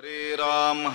हरे राम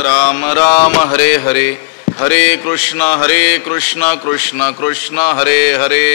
राम राम हरे हरे, हरे कृष्ण कृष्ण कृष्ण हरे हरे।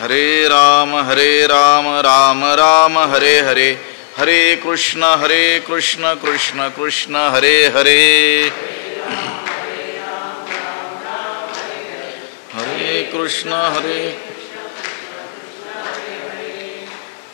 हरे राम राम राम हरे हरे, हरे कृष्ण कृष्ण कृष्ण हरे हरे। हरे कृष्ण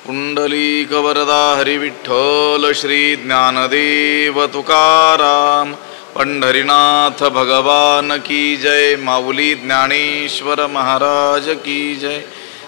पुंडलीक वरदा हरि विठ्ठल श्री ज्ञानदेव तुकाराम पंढरीनाथ भगवान की जय। माऊली ज्ञानेश्वर महाराज की जय।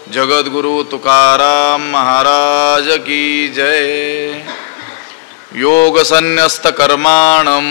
जगद्गुरु तुकाराम महाराज की जय। योग संन्यस्त कर्माणं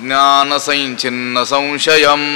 ज्ञान संचिन्न संशयम्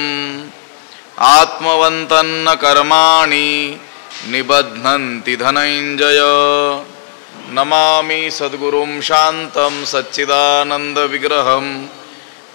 आत्मवन्तन्न कर्माणि निबध्नन्ति धनञ्जय। नमामि सद्गुरुं शान्तं सच्चिदानन्द विग्रहं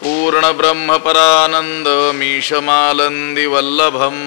पूर्ण ब्रह्म परानन्दमीशमालन्दी वल्लभं।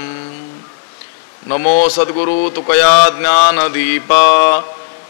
नमो सद्गुरु तुकया ज्ञानदीपा,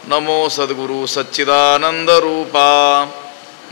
नमो सद्गुरु सच्चिदानंद रूपा,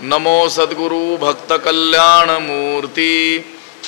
नमो सद्गुरु भक्तकल्याणमूर्ती,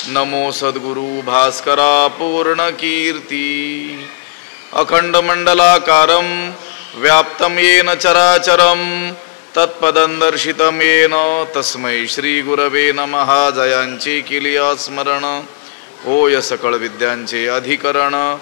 नमो सद्गुरु भास्करा पूर्ण कीर्ती। अखंड मंडलाकारं व्याप्तं येन चराचरं तत्पदं दर्शितं येन तस्मै श्री गुरवे नमः। जयांची किलिया स्मरण होय सकळ विद्यांचे अधिकरण,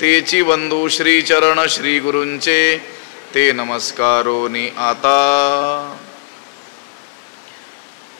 तेची बंधू श्री चरण श्री गुरूंचे ते नमस्कारोनी आता।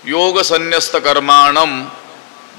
योग संन्यस्त कर्माणं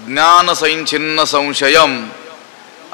ज्ञान संचिन्न संशयम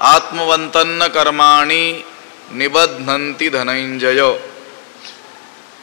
आत्मवंतन्न कर्माणि निबध्नन्ति धनंजय।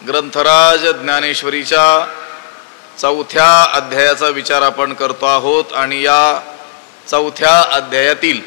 ग्रंथराज ज्ञानेश्वरीच्या चौथ्या अध्यायाचा विचार आपण करतो आहोत आणि या चौथ्या अध्यायातील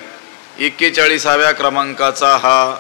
41व्या क्रमांकाचा हा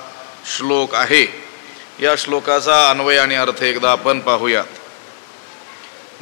श्लोक आहे। या श्लोकाचा अन्वय आणि अर्थ एकदा आपण पाहूयात।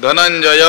धनंजय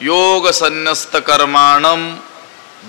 योग संन्यस्त कर्माणं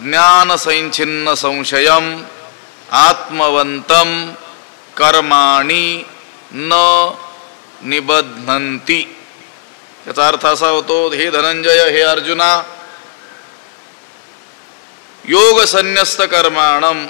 ज्ञान संचिन्न संशयम आत्मवंतं कर्माणि न निबध्नन्ति। याचा अर्थ असा होतो, हे धनंजय, हे अर्जुना, योग संन्यस्त कर्माणं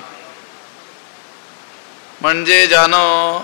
म्हणजे ज्यानं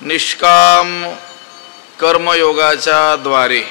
निष्काम कर्मयोगाच्या द्वारे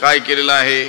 काय केलेला आहे?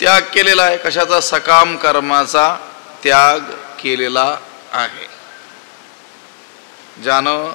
त्याग केलेला आहे। कशाचा? सकाम कर्माचा त्याग केलेला आहे। ज्यानं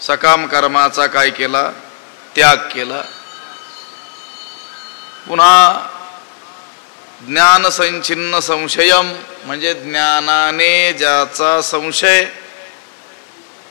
सकाम कर्माचा काय केला? त्याग केला। पुन्हा ज्ञान संचिन्न संशयम म्हणजे ज्ञानाने ज्याचा संशय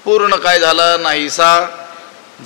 पूर्ण काय झाला? नाहीसा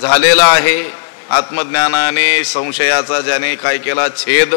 झालेला आहे। आत्मज्ञानाने संशयाचा ज्याने काय केला? छेद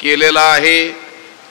केलेला आहे।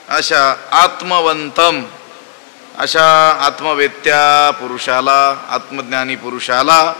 अशा आत्मवंतम, अशा आत्मवेत्या पुरुषाला, आत्मज्ञानी पुरुषाला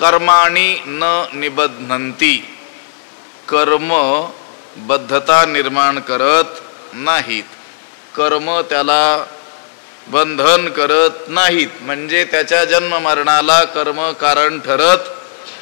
कर्माणि न निबध्नन्ति, कर्म बद्धता निर्माण करत नाहीत, कर्म त्याला बंधन करत नाहीत, म्हणजे त्याच्या जन्म मरणाला कर्म कारण ठरत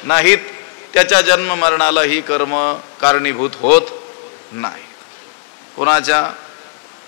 नाहीत, त्याच्या जन्म मरणाला ही कर्म कारणीभूत होत नाही। कोणाच्या?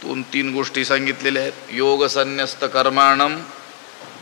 2-3 गोष्टी सांगितलेल्या आहेत। योग संन्यस्त कर्माणं,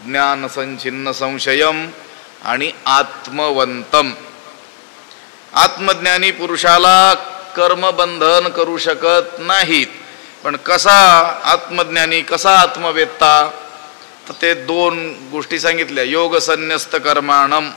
ज्ञान संचिन्न संशयम आणि आत्मवंतम। आत्मज्ञानी पुरुषाला कर्मबंधन करू शकत नाहीत, पण कसा आत्मज्ञानी, कसा आत्मवेत्ता? तर ते 2 गोष्टी सांगितल्या। योग संन्यस्त कर्माणं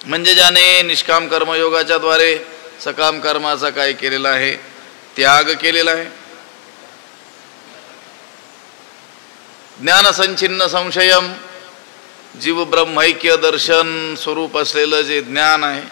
म्हणजे ज्याने निष्काम कर्मयोगाच्या द्वारे सकाम कर्माचा काय केलेला आहे? त्याग केलेला आहे। ज्ञान संचिन्न संशयम, जीव ब्रह्मैक्य दर्शन स्वरूप असलेलं जे ज्ञान आहे,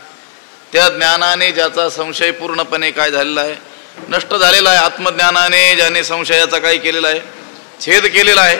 त्या ज्ञानाने ज्याचा संशय पूर्णपणे काय झालेला आहे? नष्ट झालेला आहे। आत्मज्ञानाने ज्याने संशयाचा काय केलेला आहे? छेद केलेला आहे।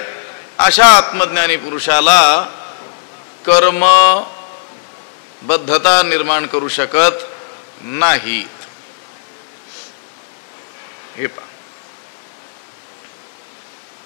अशा आत्मज्ञानी पुरुषाला कर्म बद्धता निर्माण करू शकत नाहीत। हे पहा,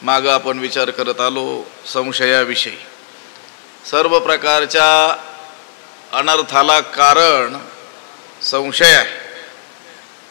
मागं आपण विचार करत आलो संशयाविषयी. सर्व प्रकारच्या अनर्थाला कारण संशय आहे.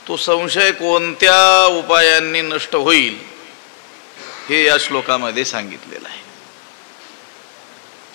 तो संशय कोणत्या उपायांनी नष्ट होईल हे या श्लोकामध्ये सांगितलेलं आहे.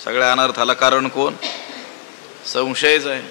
सगळ्या अनर्थाला कारण कोण? संशयच आहे.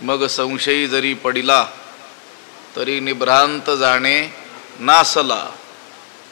मग संशयी जरी पडिला तरी निभ्रांत जाणे नासला,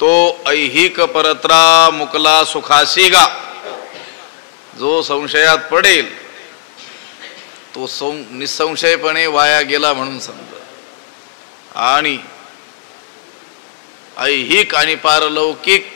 तो ऐहिक परत्रा मुकला सुखासी गा. जो संशयात पडेल तो निसंशयपणे वाया गेला म्हणून समजा, आणि ऐहिक आणि पारलौकिक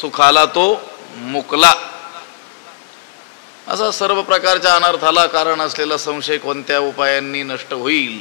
सुखाला तो मुकला. असा सर्व प्रकारच्या अनर्थाला कारण असलेला संशय कोणत्या उपायांनी नष्ट होईल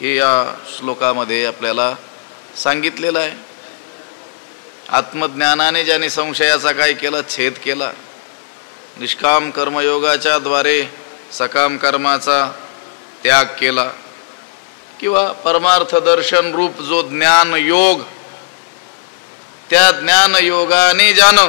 हे या श्लोकामध्ये आपल्याला सांगितलेलं आहे. आत्मज्ञानाने ज्याने संशयाचा काय केला? छेद केला. निष्काम कर्मयोगाच्या द्वारे सकाम कर्माचा त्याग केला, किंवा परमार्थ दर्शन रूप जो ज्ञान योग, त्या ज्ञान योगाने ज्यानं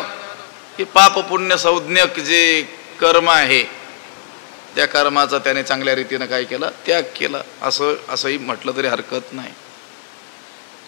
हे पाप पुण्य संज्ञक जे कर्म आहे त्या कर्माचा त्याने चांगल्या रीतीनं काय केला? त्याग केला. असंही म्हटलं तरी हरकत नाही.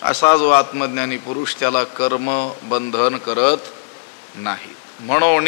असा जो आत्मज्ञानी पुरुष त्याला कर्म बंधन करत नाही. म्हणून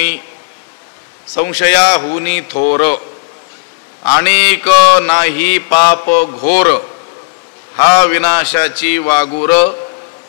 संशयाहुनी थोर अनेक नाही पाप घोर, हा विनाशाची वागुर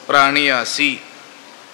प्राणियासी.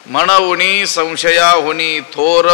म्हणून संशयाहुनी थोर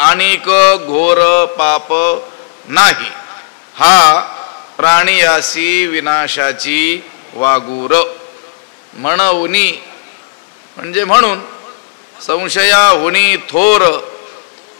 अनेक घोर पाप नाही, हा प्राणियासी विनाशाची वागुर. म्हणून म्हणजे म्हणून, संशयाहुनी थोर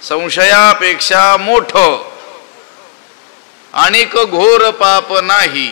संशयापेक्षा मोठं, अनेक घोर पाप नाही,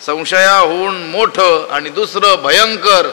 संशयाहून मोठं आणि दुसरं भयंकर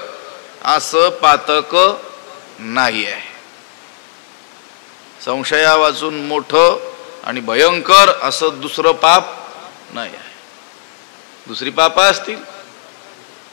असं पातक नाही आहे. संशया वाचून मोठं आणि भयंकर असं दुसरं पाप नाही आहे. दुसरी पापं असतील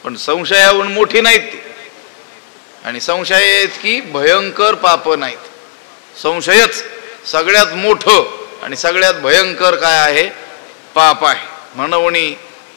पण संशयाहून मोठी नाहीत ती, आणि संशय की भयंकर पाप नाहीत. संशयच सगळ्यात मोठं आणि सगळ्यात भयंकर काय आहे? पाप आहे. म्हणून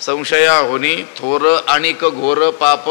संशयाहुनी थोर अनेक घोर पाप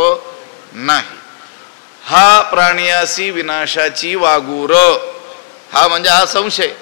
नाही, हा प्राणियासी विनाशाची वागूर. हा म्हणजे हा संशय.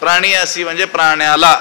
प्राणियासी म्हणजे प्राण्याला,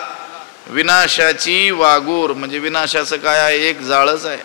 विनाशाची वागूर म्हणजे विनाशाचं काय आहे? एक जाळच आहे.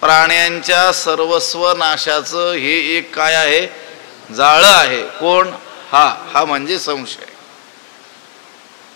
प्राण्यांच्या सर्वस्व नाशाचं हे एक काय आहे? जाळं आहे. कोण? हा म्हणजे संशय.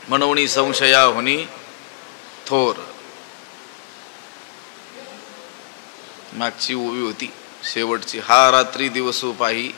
म्हणून संशयाहुनी थोर. मागची ओवी होती शेवटची. हा रात्री दिवस पाही,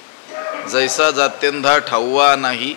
जैसा जात्यंधा ठाऊवा नाही,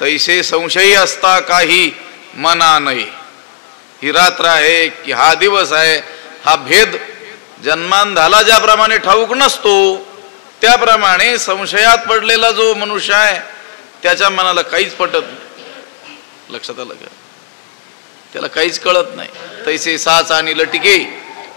तैसे संशयी असता काही मना नाही. ही रात्र आहे की हा दिवस आहे, हा भेद जन्मांधाला ज्याप्रमाणे ठाऊक नसतो त्याप्रमाणे संशयात पडलेला जो मनुष्य आहे त्याच्या मनाला काहीच पटत नाही. लक्षात आलं का? त्याला काहीच कळत नाही. तैसे साच आणि लटिके,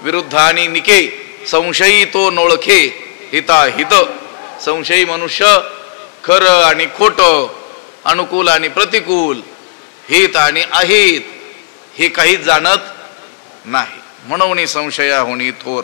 विरुद्ध आणि निके, संशयी तो नोळखे हिता हित. संशयी मनुष्य खरं आणि खोटं, अनुकूल आणि प्रतिकूल, हित आणि अहित हे काहीच जाणत नाही. म्हणून संशयाहुनी थोर.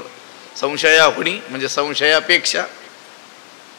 संशयाहुनी म्हणजे संशयापेक्षा,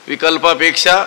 विकल्पापेक्षा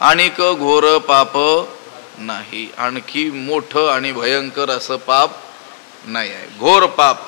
अनेक घोर पाप नाही, आणखी मोठं आणि भयंकर असं पाप नाही आहे. घोर पाप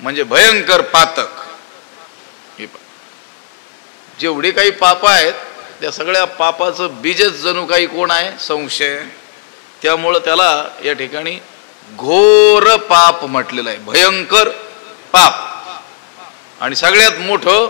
म्हणजे भयंकर पातक. जेवढे काही पाप आहेत त्या सगळ्या पापाचं बीजच जणू काही कोण आहे? संशय. त्यामुळं त्याला या ठिकाणी घोर पाप म्हटलेलं आहे. भयंकर पाप आणि सगळ्यात मोठं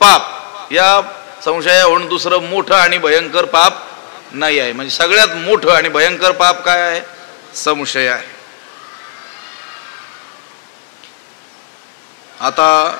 पाप. या संशयाहून दुसरं मोठं आणि भयंकर पाप नाही आहे. म्हणजे सगळ्यात मोठं आणि भयंकर पाप काय आहे? संशय आहे. आता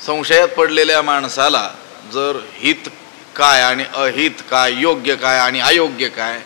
संशयात पडलेल्या माणसाला जर हित काय आणि अहित काय, योग्य काय आणि अयोग्य काय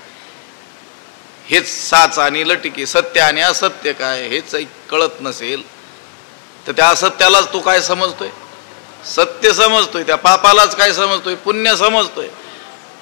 हेच साच आणि लटिके, सत्य आणि असत्य काय हेच कळत नसेल तर त्या असत्यालाच तो काय समजतोय? सत्य समजतोय. त्या पापालाच काय समजतोय? पुण्य समजतोय.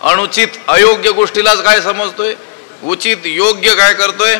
अनुचित अयोग्य गोष्टीलाच काय समजतोय? उचित योग्य काय करतोय?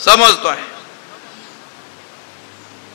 समजतोय.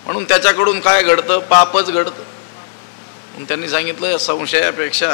म्हणून त्याच्याकडून काय घडतं? पापच घडतं. म्हणून त्यांनी सांगितलं संशयापेक्षा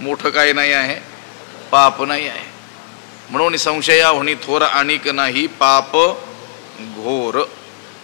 मोठं काही नाही आहे, पाप नाही आहे. म्हणून संशया होणी थोर आणिक नाही पाप घोर.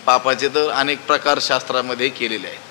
पापाचे तर अनेक प्रकार शास्त्रामध्ये केलेले आहेत.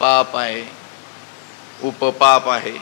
पाप आहे, उपपाप आहे,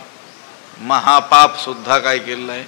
महापाप सुद्धा काय केलेलं आहे?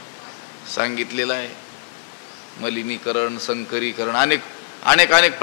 सांगितलेलं आहे. मलिनीकरण, संकरीकरण, अनेक अनेक अनेक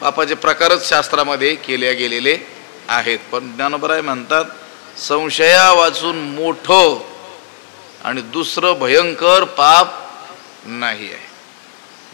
पापाचे प्रकारच शास्त्रामध्ये केले गेलेले आहेत. पण ज्ञानोबराय म्हणतात संशया वाचून मोठं आणि दुसरं भयंकर पाप नाही आहे.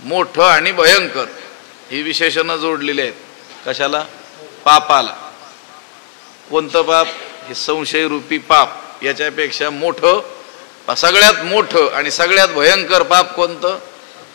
मोठं आणि भयंकर ही विशेषणं जोडलेली आहेत. कशाला? पापाला. कोणतं पाप? हे संशय रूपी पाप. याच्यापेक्षा मोठं, सगळ्यात मोठं आणि सगळ्यात भयंकर पाप कोणतं?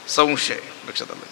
संशय. लक्षात आलं?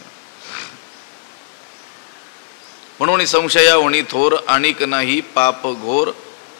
म्हणून संशया होणी थोर आणिक नाही पाप घोर.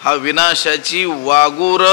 हा विनाशाची वागूर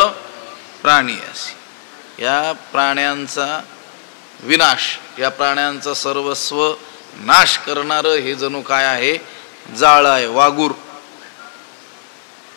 प्राणी असे. या प्राण्यांचा विनाश, या प्राण्यांचा सर्वस्व नाश करणारं हे जणू काय आहे? जाळ आहे, वागूर.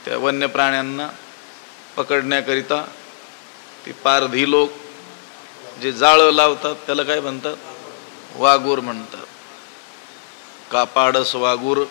त्या वन्य प्राण्यांना पकडण्याकरिता ते पारधी लोक जे जाळं लावतात त्याला काय म्हणतात? वागूर म्हणतात. कापाडस वागूर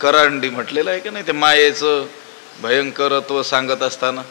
करांडी म्हटलेलं आहे की नाही? ते मायेचं भयंकरत्व सांगत असताना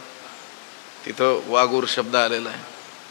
तिथं वागूर शब्द आलेला आहे.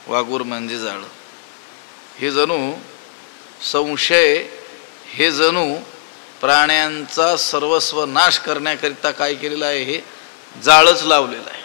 वागूर म्हणजे जाळं. हे जणू संशय, हे जणू प्राण्यांचा सर्वस्व नाश करण्याकरिता काय केलेलं आहे? हे जाळच लावलेलं आहे.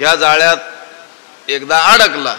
या जाळ्यात एकदा अडकला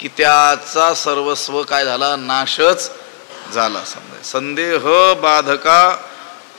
की त्याचा सर्वस्व काय झाला? नाशच झाला. समजा संदेह बाधका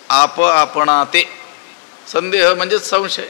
आप आपणाते. संदेह म्हणजे संशय,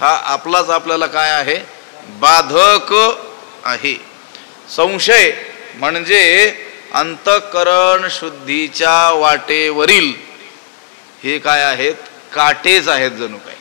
हा आपलाच आपल्याला काय आहे? बाधक आहे. संशय म्हणजे अंतःकरण शुद्धीच्या वाटेवरील हे काय आहेत? काटेच आहेत जणू काय.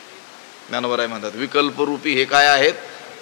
ज्ञानोबराय म्हणतात विकल्परूपी हे काय आहेत?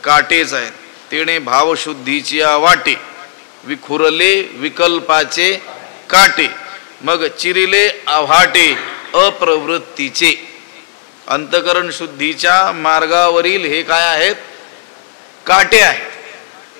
काटेच आहेत. तेणे भावशुद्धीची वाटे विखुरले विकल्पाचे काटे, मग चिरिले आव्हाटे अप्रवृत्तीचे. अंतःकरण शुद्धीच्या मार्गावरील हे काय आहेत? काटे आहेत.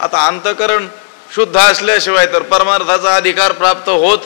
आता अंतःकरण शुद्ध असल्याशिवाय तर परमार्थाचा अधिकार प्राप्त होत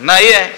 नाही आहे.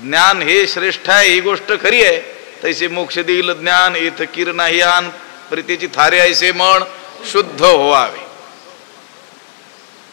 ज्ञान हे श्रेष्ठ आहे, ही गोष्ट खरी आहे. तैसे मोक्ष देईल ज्ञान इथ किर नाही आन प्रीतीची थारे ऐसे मन शुद्ध व्हावे.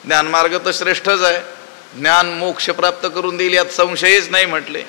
ज्ञानमार्ग तर श्रेष्ठच आहे. ज्ञान मोक्ष प्राप्त करून देईल यात संशयच नाही म्हटले.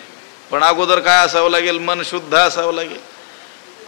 पण अगोदर काय असावं लागेल? मन शुद्ध असावं लागेल.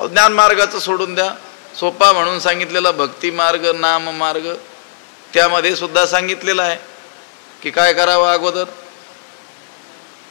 ज्ञान मार्गाचं सोडून द्या. सोपा म्हणून सांगितलेला भक्ती मार्ग, नाम मार्ग, त्यामध्ये सुद्धा सांगितलेलं आहे की काय करावं? अगोदर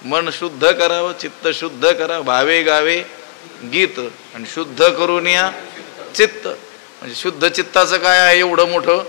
मन शुद्ध करावं, चित्त शुद्ध करावं, भावे गावे गीत, आणि शुद्ध करून या चित्त. म्हणजे शुद्ध चित्ताचं काय आहे? एवढं मोठं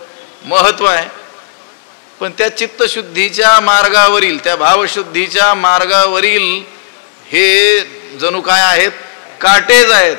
महत्व आहे. पण त्या चित्तशुद्धीच्या मार्गावरील, त्या भावशुद्धीच्या मार्गावरील हे जणू काय आहेत? काटेच आहेत.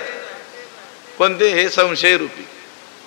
पण ते हे संशय रूपी,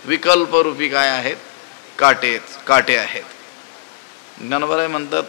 विकल्प रूपी काय आहेत? काटे आहेत. ज्ञानोबराय म्हणतात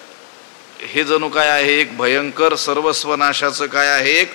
हे जणू काय आहे? एक भयंकर सर्वस्वनाशाचं काय आहे? एक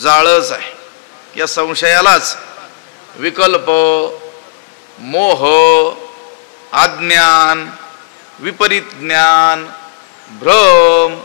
जाळच आहे. या संशयालाच विकल्प, मोह, अज्ञान, विपरीत ज्ञान, भ्रम,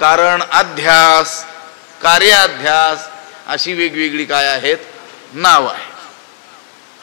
कारण अध्यास, कार्याध्यास अशी वेगवेगळी काय आहेत? नाव आहे.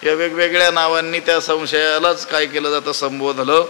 या वेगवेगळ्या नावांनी त्या संशयालाच काय केलं जातं? संबोधलं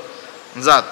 जात.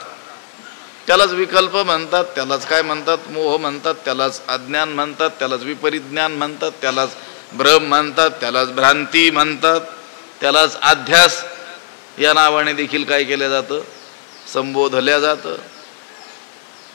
त्यालाच विकल्प म्हणतात, त्यालाच काय म्हणतात? मोह म्हणतात, त्यालाच अज्ञान म्हणतात, त्यालाच विपरीत ज्ञान म्हणतात, त्यालाच भ्रम म्हणतात, त्यालाच भ्रांती म्हणतात, त्यालाच अध्यास या नावाने देखील काय केलं जातं? संबोधल्या जातं.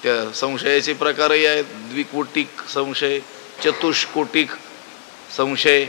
त्या संशयाचे प्रकारही आहेत. द्विकोटिक संशय, चतुष्कोटिक संशय.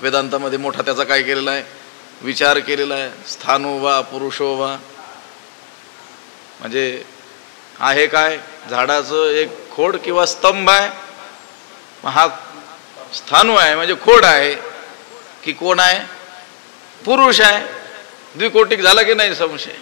वेदांतामध्ये मोठा त्याचा काय केलेला आहे? विचार केलेला आहे. स्थानो वा पुरुषो वा म्हणजे आहे काय, झाडाचं एक खोड किंवा स्तंभ आहे, हा स्थानू आहे म्हणजे खोड आहे, की कोण आहे, पुरुष आहे. द्विकोटिक झाला की नाही संशय.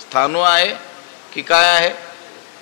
स्थानू आहे की काय आहे,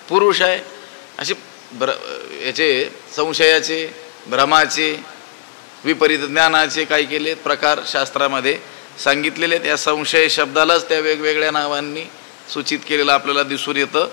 पुरुष आहे. असे याचे संशयाचे, भ्रमाचे, विपरीत ज्ञानाचे काय केले प्रकार शास्त्रामध्ये सांगितलेले. त्या संशय शब्दालाच त्या वेगवेगळ्या नावांनी सूचित केलेलं आपल्याला दिसून येतं.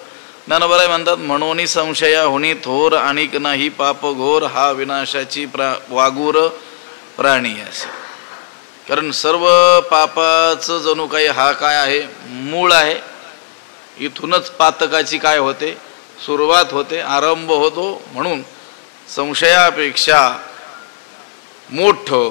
ज्ञानोबराय म्हणतात, म्हणून संशया होणी थोर आणिक नाही पाप घोर, हा विनाशाची वागूर प्राणी असे. कारण सर्व पापाचं जणू काही हा काय आहे, मूळ आहे. इथूनच पातकाची काय होते, सुरुवात होते, आरंभ होतो. म्हणून संशयापेक्षा मोठं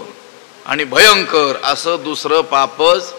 आणि भयंकर असं दुसरं पापच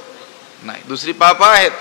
नाही. दुसरी पाप आहेत,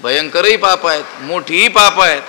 भयंकरही पाप आहेत, मोठीही पाप आहेत.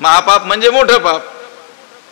महापाप म्हणजे मोठं पाप.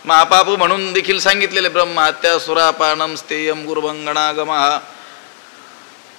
महापाप म्हणून देखील सांगितलेले ब्रह्महत्या, सुरापानम, स्थेयम, गुरुभंगणागमः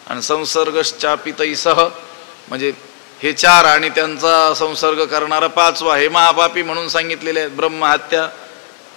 आणि संसर्गश्चापितैसह म्हणजे हे चार आणि त्यांचा संसर्ग करणारा पाचवा हे महापापी म्हणून सांगितलेले आहेत.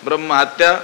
ब्रह्महत्या,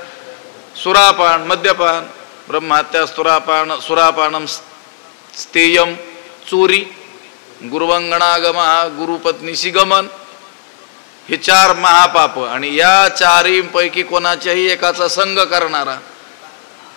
सुरापान, मद्यपान, ब्रह्महत्या, सुरापानम, स्थेयम, चोरी, गुरुभंगणागमः, गुरुपत्नीशी गमन, हे चार महापाप. आणि या चारींपैकी कोणाच्याही एकाचा संग करणारा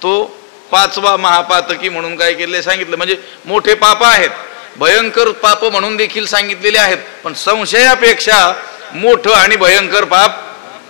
तो पाचवा महापातकी म्हणून काय केले सांगितलं. म्हणजे मोठे पाप आहेत, भयंकर पाप म्हणून देखील सांगितलेले आहेत, पण संशयापेक्षा मोठं आणि भयंकर पाप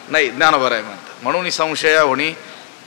नाही. ज्ञानोबराय म्हणतात, म्हणून संशया होणी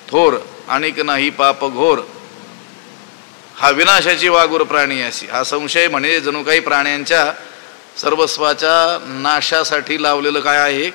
थोर आणिक नाही पाप घोर, हा विनाशाची वागूर प्राणी अशी. हा संशय म्हणजे जणू काही प्राण्यांच्या सर्वस्वाच्या नाशासाठी लावलेलं काय आहे,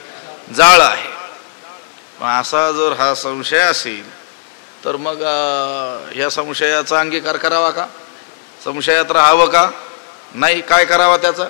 जाळ आहे. असा जर हा संशय असेल तर मग ह्या संशयाचा अंगीकार करावा का, संशयात राहावं का नाही, काय करावा, त्याचा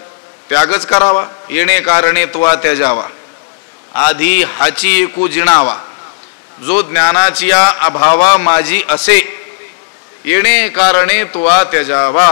त्यागच करावा. येणे कारणे तुवा त्याजावा, आधी हाची एकू जिणावा, जो ज्ञानाची या अभावा माझी असे, येणे कारणे तुवा त्याजावा,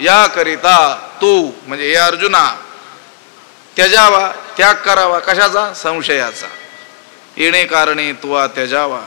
या करिता तू म्हणजे हे अर्जुना त्याजावा, त्याग करावा. कशाचा, संशयाचा. येणे कारणे तुवा त्याजावा,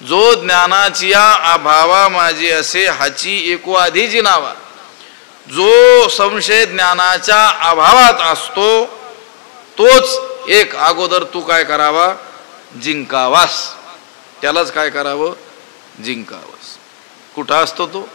जो ज्ञानाची या अभावा माझी असे, हाची एको आधी जिनावा. जो संशय ज्ञानाच्या अभावात असतो तोच एक अगोदर तू काय करावा, जिंकावास. त्यालाच काय करावं, जिंकावास. कुठं असतो तो,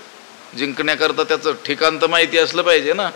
जिंकण्याकरता त्याचं ठिकाण तर माहिती असलं पाहिजे ना.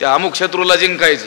त्या अमुक शत्रूला जिंकायचं,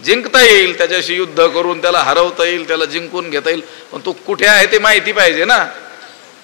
जिंकता येईल, त्याच्याशी युद्ध करून त्याला हरवता येईल, त्याला जिंकून घेता येईल, पण तो कुठे आहे ते माहिती पाहिजे ना.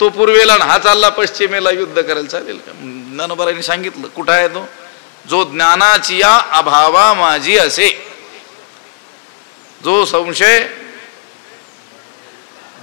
तो पूर्वेला हा चालला पश्चिमेला युद्ध करायला चालेल का. ज्ञानोबरायांनी सांगितलं कुठं आहे तो, जो ज्ञानाची या अभावा माझी असे. जो संशय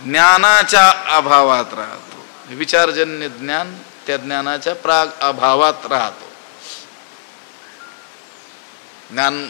ज्ञानाच्या अभावात राहतो, विचारजन्य ज्ञान त्या ज्ञानाच्या प्राग अभावात राहतो. ज्ञान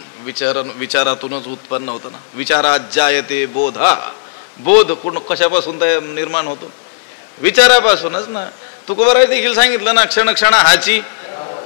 विचारातूनच उत्पन्न होतं ना. विचारात जायते बोधा, बोध कशापासून निर्माण होतो, विचारापासूनच ना. तुकोबाराय देखील सांगितलं ना, क्षण क्षण हाची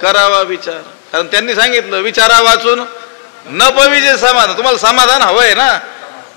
करावा विचार. कारण त्यांनी सांगितलं विचारा वाचून न पविजे समाधान. तुम्हाला समाधान हवंय ना,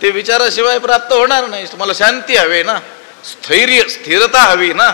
ते विचाराशिवाय प्राप्त होणार नाही. तुम्हाला शांती हवे ना, स्थिरता हवी ना,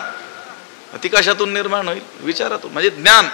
ती कशातून निर्माण होईल, विचारातून. म्हणजे ज्ञान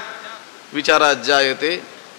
विचारात जायते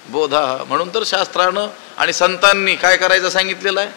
बोधा. म्हणून तर शास्त्रानं आणि संतांनी काय करायचं सांगितलेलं आहे,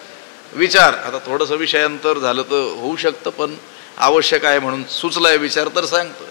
विचार. आता थोडंसं विषयांतर झालं तर होऊ शकतं, पण आवश्यक आहे म्हणून सुचलाय विचार तर सांगतो.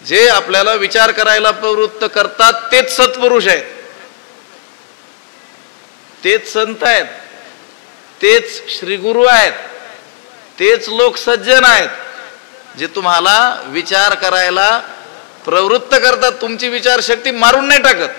जे आपल्याला विचार करायला प्रवृत्त करतात तेच सत्पुरुष आहेत, तेच संत आहेत, तेच श्रीगुरु आहेत, तेच लोक सज्जन आहेत, जे तुम्हाला विचार करायला प्रवृत्त करतात. तुमची विचारशक्ती मारून नाही टाकत.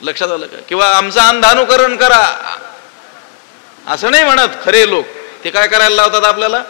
लक्षात आलं का. किंवा आमचं अंधानुकरण करा असं नाही म्हणत खरे लोक. ते काय करायला लावतात, आपल्याला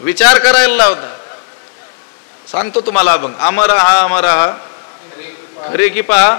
विचार करायला लावतात. सांगतो तुम्हाला, बघ, अमर हा खरे की पहा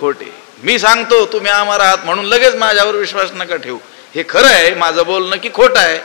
खोटे. मी सांगतो तुम्ही अमर आहात म्हणून लगेच माझ्यावर विश्वास नका ठेवू. हे खरं आहे माझं बोलणं की खोटं आहे,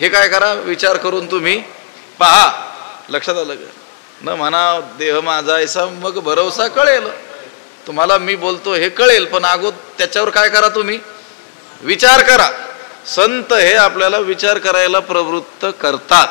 हे काय करा, विचार करून तुम्ही पहा. लक्षात आलं का. न म्हणा देह माझा ऐसा मग भरोसा कळेल. तुम्हाला मी बोलतो हे कळेल, पण त्याच्यावर काय करा, तुम्ही विचार करा. संत हे आपल्याला विचार करायला प्रवृत्त करतात.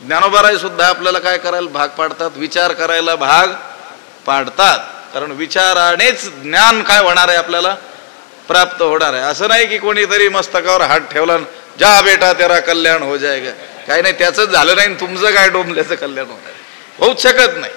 ज्ञानोबाराय सुद्धा आपल्याला काय करायला भाग पाडतात, विचार करायला भाग पाडतात. कारण विचारानेच ज्ञान काय होणार आहे, आपल्याला प्राप्त होणार आहे. असं नाही की कोणीतरी मस्तकावर हात ठेवला, जा बेटा तेरा कल्याण हो जाएगा. काही नाही, त्याचं झालं नाही, तुमचं काय डोंबल्याचं कल्याण होणार होऊच शकत नाही.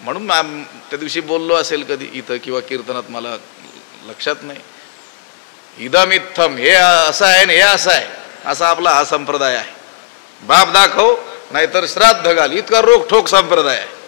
म्हणून त्या दिवशी बोललो असेल कधी इथं किंवा कीर्तनात, मला लक्षात नाही. इदमित्थम, हे असं आहे हे असं आहे, असा आपला हा संप्रदाय आहे. बाप दाखव नाहीतर श्राद्ध घाल, इतका रोखठोक संप्रदाय आहे.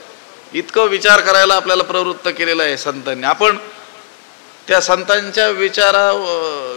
इतकं विचार करायला आपल्याला प्रवृत्त केलेलं आहे संतांनी. आपण त्या संतांच्या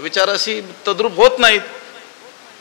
विचाराशी तद्रूप होत नाहीत.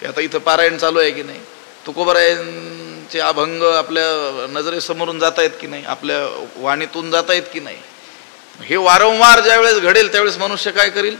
आता इथं पारायण चालू आहे की नाही, तुकोबारायांचे अभंग आपल्या नजरेसमोरून जात आहेत की नाही, आपल्या वाणीतून जात आहेत की नाही. हे वारंवार ज्यावेळेस घडेल त्यावेळेस मनुष्य काय करील,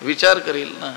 विचार करील ना.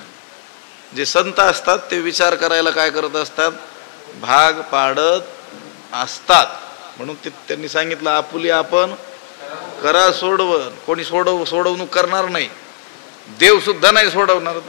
जे संत असतात ते विचार करायला काय करत असतात, भाग पाडत असतात. म्हणून त्यांनी सांगितलं, आपुली आपण करा सोडवण. कोणी सोडवणूक करणार नाही, देव सुद्धा नाही सोडवणार.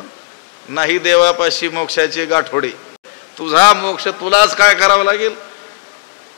नाही देवापाशी मोक्षाचे गाठोडे. तुझा मोक्ष तुलाच काय करावं लागेल,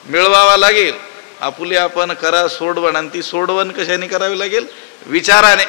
मिळवावा लागेल. आपुली आपण करा सोडवण. आणि ती सोडवण कशाने करावी लागेल, विचाराने.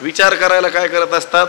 विचार करायला काय करत असतात,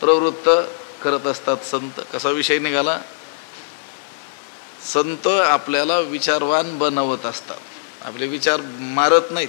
प्रवृत्त करत असतात संत. कसा विषय निघाला, संत आपल्याला विचारवान बनवत असतात. आपले विचार मारत नाहीत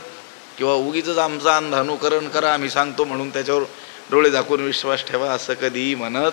किंवा उगीच आमचं अंधानुकरण करा, आम्ही सांगतो म्हणून त्याच्यावर डोळे झाकून विश्वास ठेवा असं कधीही म्हणत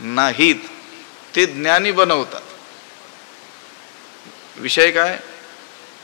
नाहीत. ते ज्ञानी बनवतात. विषय काय,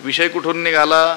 विषय कुठून निघाला,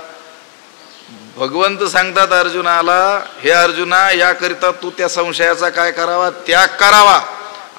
भगवंत सांगतात अर्जुनाला, हे अर्जुना, याकरिता तू त्या संशयाचा काय करावा, त्याग करावा.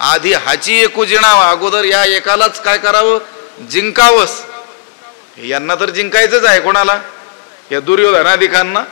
आधी हाची एकू जिणावा. अगोदर या एकालाच काय करावं, जिंकावस. यांना तर जिंकायचंच आहे. कोणाला, या दुर्योधनादिकांना,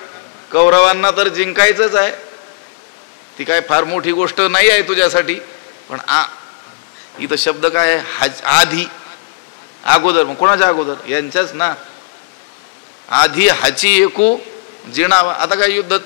कौरवांना तर जिंकायचंच आहे. ती काय फार मोठी गोष्ट नाही आहे तुझ्यासाठी. पण इथं शब्द काय आहे, आधी, अगोदर. मग कोणाच्या अगोदर, यांच्याच ना. आधी हाची एकू जिणावा. आता काय युद्ध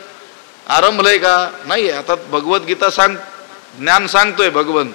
आरंभलंय का, नाही. आता भगवद्गीता ज्ञान सांगतोय भगवंत,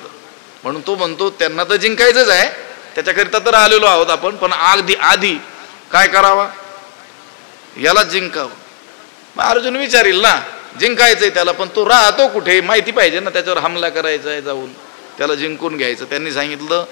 म्हणून तो म्हणतो त्यांना तर जिंकायचंच आहे, त्याच्याकरिता तर आलेलो आहोत आपण. पण आधी काय करावा, याला जिंकावं. मग अर्जुन विचारील ना, जिंकायचंय त्याला, पण तो राहतो कुठे माहिती पाहिजे ना. त्याच्यावर हमला करायचा आहे, जाऊन त्याला जिंकून घ्यायचं. त्यांनी सांगितलं,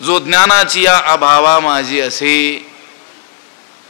जो ज्ञानाची या अभावा माझी असे,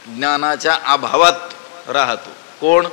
ज्ञानाच्या अभावात राहतो. कोण,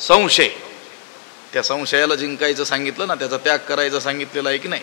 संशय. त्या संशयाला जिंकायचं सांगितलं ना, त्याचा त्याग करायचा सांगितलेला आहे की नाही.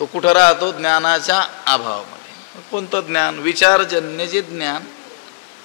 तो कुठं राहतो, ज्ञानाच्या अभावामध्ये. कोणतं ज्ञान, विचारजन्य जे ज्ञान,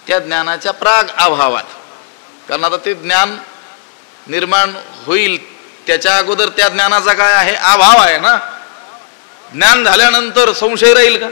त्या ज्ञानाच्या प्राग अभावात. कारण आता ते ज्ञान निर्माण होईल त्याच्या अगोदर त्या ज्ञानाचा काय आहे, अभाव आहे ना. ज्ञान झाल्यानंतर संशय राहील का,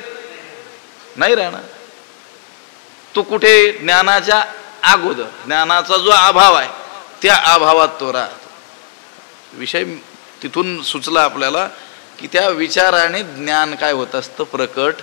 नाही राहणार. तो कुठे, ज्ञानाच्या अगोदर, ज्ञानाचा जो अभाव आहे त्या अभावात तो राहतो. विषय तिथून सुचला आपल्याला की त्या विचाराने ज्ञान काय होत असतं, प्रकट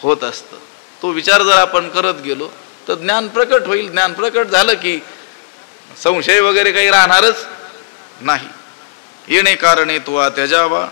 होत असतं. तो विचार जर आपण करत गेलो तर ज्ञान प्रकट होईल. ज्ञान प्रकट झालं की संशय वगैरे काही राहणारच नाही. येणे कारणे तुवा त्याजावा,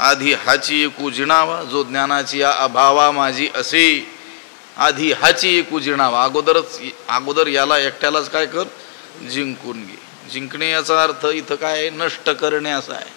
आधी हाची एकू जिणावा. जो ज्ञानाची या अभावा माझी असे, आधी हाची एकू जिणावा. अगोदर याला एकट्यालाच काय कर, जिंकून घे. जिंकणे याचा अर्थ इथं काय आहे, नष्ट करणे असा आहे.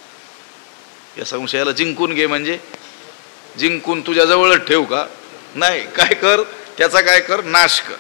या संशयाला जिंकून घे म्हणजे जिंकून तुझ्या जवळच ठेव का, नाही. काय कर, त्याचा काय कर, नाश कर.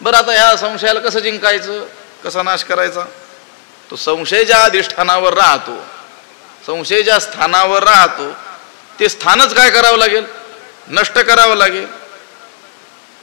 बरं, आता ह्या संशयाला कसं जिंकायचं, कसा नाश करायचा. तो संशय ज्या अधिष्ठानावर राहतो, संशय ज्या स्थानावर राहतो, ते स्थानच काय करावं लागेल, नष्ट करावं लागेल.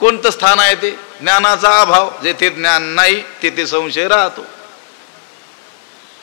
कोणतं स्थान आहे ते, ज्ञानाचा अभाव. जेथे ज्ञान नाही तेथे संशय राहतो.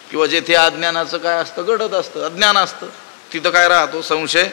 किंवा जेथे अज्ञानाचं काय असतं, घडत असतं, अज्ञान असतं, तिथं काय राहतो, संशय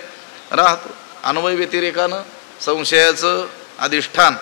राहतो. अन्वय व्यतिरेकानं संशयाचं अधिष्ठान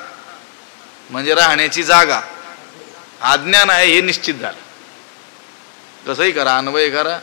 म्हणजे राहण्याची जागा अज्ञान आहे हे निश्चित झालं. कसंही करा, अन्वय करा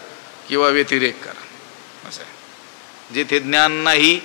किंवा व्यतिरेक करा, असं आहे. जेथे ज्ञान नाही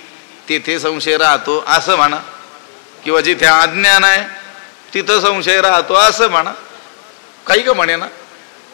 तेथे संशय राहतो असं म्हणा, किंवा जिथे अज्ञान आहे तिथं संशय राहतो असं म्हणा, काही का म्हणे ना,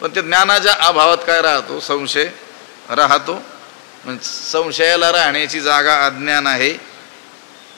पण ते ज्ञानाच्या अभावात काय राहतो, संशय राहतो. म्हणजे संशयाला राहण्याची जागा अज्ञान आहे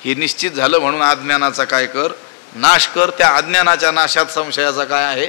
हे निश्चित झालं म्हणून अज्ञानाचा काय कर, नाश कर. त्या अज्ञानाच्या नाशात संशयाचा काय आहे,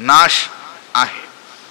नाश आहे.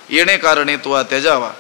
येणे कारणे तुवा त्याजावा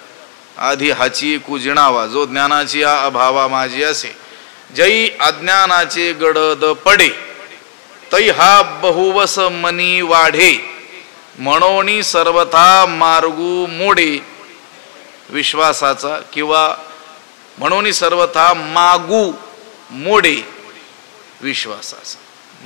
आधी हाची कुजिणावा, जो ज्ञानाची अभावा माझी असे. जई अज्ञानाचे गडद पडे तै हा बहुवस मनी वाढे. म्हणोनी सर्वथा मार्गू मोडे विश्वासाचा, किंवा म्हणोनी सर्वथा मागू मोडे विश्वासाचा.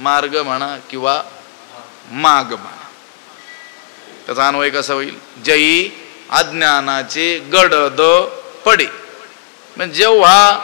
मार्ग म्हणा किंवा माग म्हणा, त्याचा अन्वय कसा होईल, जई अज्ञानाचे गडद पडे. म्हणजे जेव्हा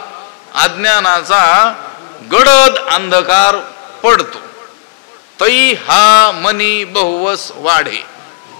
अज्ञानाचा गडद अंधकार पडतो, तै हा मनी बहुवस वाढे,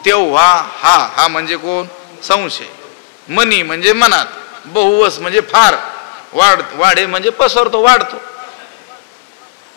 तेव्हा हा म्हणजे कोण, संशय. मनी म्हणजे मनात, बहुवस म्हणजे फार, वाढे म्हणजे पसरतो, वाढतो.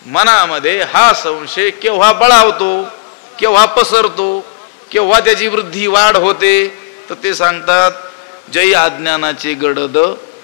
मनामध्ये हा संशय केव्हा बळावतो, केव्हा पसरतो, केव्हा त्याची वृद्धी वाढ होते, तर ते सांगतात जय अज्ञानाचे गडद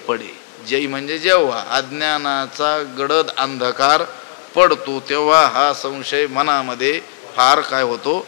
पडे. जय म्हणजे जेव्हा अज्ञानाचा गडद अंधकार पडतो तेव्हा हा संशय मनामध्ये फार काय होतो,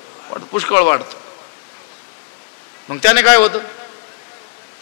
पुष्कळ वाढतो. मग त्याने काय होतं,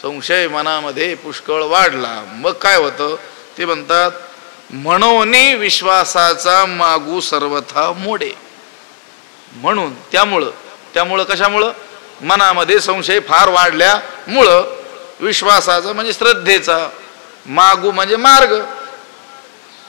संशय मनामध्ये पुष्कळ वाढला, मग काय होतं ते म्हणतात म्हणून विश्वासाचा मागू सर्वथा मोडे. म्हणून त्यामुळं कशामुळं, मनामध्ये संशय फार वाढल्यामुळं विश्वासाचा म्हणजे श्रद्धेचा, मागू म्हणजे मार्ग,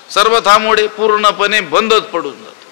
सर्वथा मोडे पूर्णपणे बंदच पडून जातो.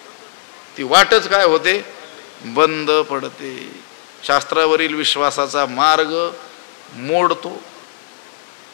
ती वाटच काय होते, बंद पडते. शास्त्रावरील विश्वासाचा मार्ग मोडतो,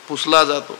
पुसला जातो.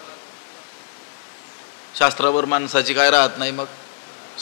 शास्त्रावर माणसाची काय राहत नाही, मग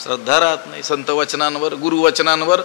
श्रद्धा राहत नाही. संत वचनांवर, गुरुवचनांवर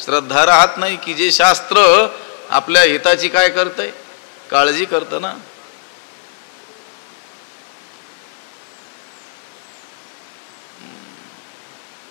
श्रद्धा राहत नाही, की जे शास्त्र आपल्या हिताची काय करतंय, काळजी करतं ना.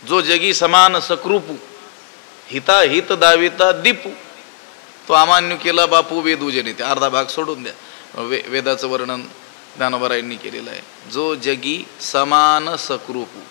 जो जगी समान सकृपू हिता हित दाविता दीपू, तो अमान्य केला बापू वेदू जनिते. अर्धा भाग सोडून द्या, वेदाचं वर्णन ज्ञानोबारायांनी केलेलं आहे. जो जगी समान सकृपू,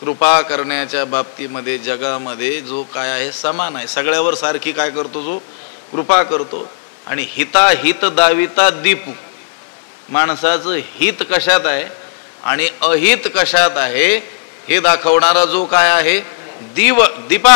कृपा करण्याच्या बाबतीमध्ये जगामध्ये जो काय आहे समान आहे, सगळ्यावर सारखी काय करतो, जो कृपा करतो. आणि हिता हित दाविता दीपू, माणसाचं हित कशात आहे आणि अहित कशात आहे हे दाखवणारा जो काय आहे दिवा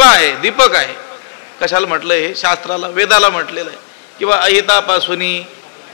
आहे, दीपक आहे. कशाला म्हटलं हे, शास्त्राला, वेदाला म्हटलेलं आहे. किंवा अहितापासून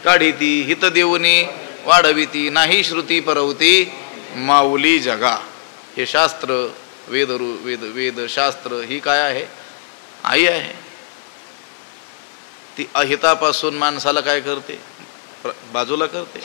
काढिती हित देऊनी वाढविती, नाही श्रुती परवती माऊली जगा. हे शास्त्र, वेद शास्त्र ही काय आहे, आई आहे. ती अहितापासून माणसाला काय करते, बाजूला करते.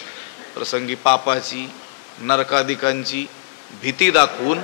प्रसंगी पापाची, नरकादिकांची भीती दाखवून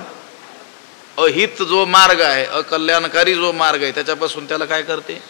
अहित जो मार्ग आहे, अकल्याणकारी जो मार्ग आहे त्याच्यापासून त्याला काय करते,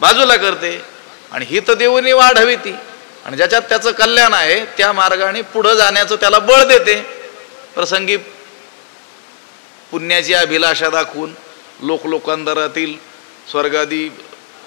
बाजूला करते. आणि हित देऊनी वाढविती, आणि ज्याच्यात त्याचं कल्याण आहे त्या मार्गाने पुढे जाण्याचं त्याला बळ देते. प्रसंगी पुण्याची अभिलाषा दाखवून लोकांतरातील स्वर्गादी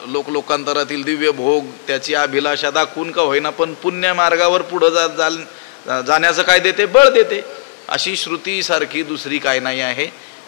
लोकांतरातील दिव्य भोग त्याची अभिलाषा दाखवून का होईना पण पुण्य मार्गावर पुढे जाण्याचं काय देते, बळ देते. अशी श्रुती सारखी दुसरी काय नाही आहे,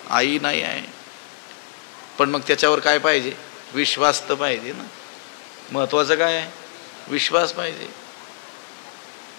आई नाही आहे. पण मग त्याच्यावर काय पाहिजे, विश्वास तर पाहिजे ना. महत्वाचं काय आहे, विश्वास पाहिजे.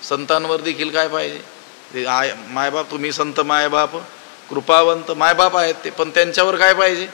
संतांवर देखील काय पाहिजे, मायबाप, तुम्ही संत मायबाप कृपावंत मायबाप आहेत ते, पण त्यांच्यावर काय पाहिजे,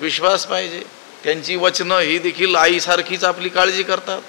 विश्वास पाहिजे. त्यांची वचनं ही देखील आईसारखीच आपली काळजी करतात.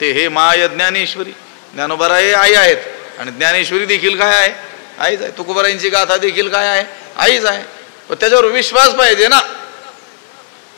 ते हे माय ज्ञानेश्वरी, ज्ञानोबाराय आई आहेत आणि ज्ञानेश्वरी देखील काय आहे, आईच आहे. तुकोबारायांची गाथा देखील काय आहे, आईच आहे. पण त्याच्यावर विश्वास पाहिजे ना.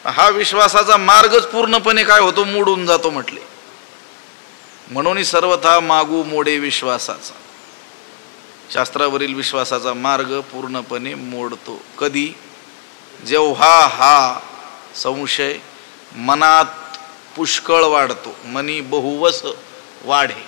हा विश्वासाचा मार्गच पूर्णपणे काय होतो, मोडून जातो म्हटले. म्हणून सर्वथा मागू मोडे विश्वासाचा. शास्त्रावरील विश्वासाचा मार्ग पूर्णपणे मोडतो. कधी, जेव्हा हा संशय मनात पुष्कळ वाढतो. मनी बहुवस वाढे,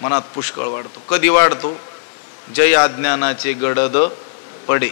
मनात पुष्कळ वाढतो. कधी वाढतो, जय अज्ञानाचे गडद पडे,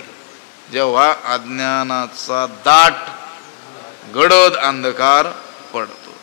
जेव्हा अज्ञानाचा दाट गडद अंधकार पडतो,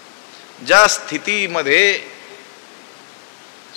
ज्या स्थितीमध्ये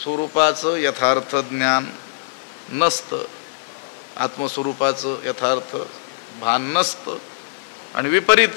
स्वरूपाचं यथार्थ ज्ञान नसतं, आत्मस्वरूपाचं यथार्थ भान नसतं आणि विपरीत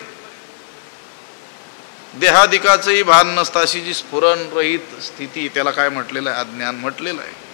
देहादिकाचंही भान नसतं, अशी जी स्फुरणरहित स्थिती, त्याला काय म्हटलेलं आहे? अज्ञान म्हटलेलं आहे.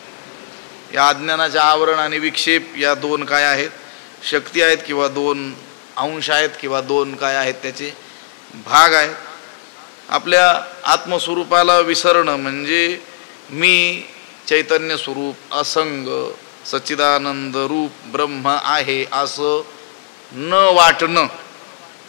या अज्ञानाचे आवरण आणि विक्षेप या दोन काय आहेत? शक्ती आहेत किंवा दोन अंश आहेत किंवा दोन काय आहेत? त्याचे भाग आहेत. आपल्या आत्मस्वरूपाला विसरणं म्हणजे मी चैतन्य स्वरूप असंग सच्चिदानंद रूप ब्रह्म आहे असं न वाटणं,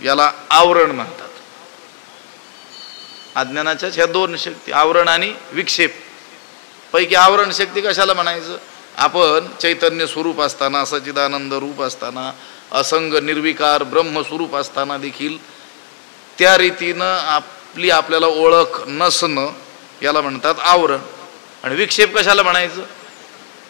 याला आवरण म्हणतात. अज्ञानाच्याच ह्या दोन शक्ती, आवरण आणि विक्षेप. पैकी आवरण शक्ती कशाला म्हणायचं? आपण चैतन्य स्वरूप असताना, सच्चिदानंद रूप असताना, असंग निर्विकार ब्रह्मस्वरूप असताना देखील त्या रीतीनं आपल्याला ओळख नसणं, याला म्हणतात आवरण. आणि विक्षेप कशाला म्हणायचं?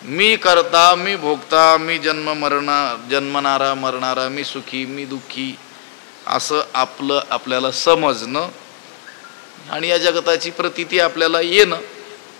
मी करता, मी भोगता, मी जन्मणारा मरणारा, मी सुखी, मी दुःखी असं आपल्याला समजणं आणि या जगताची प्रतीती आपल्याला येणं,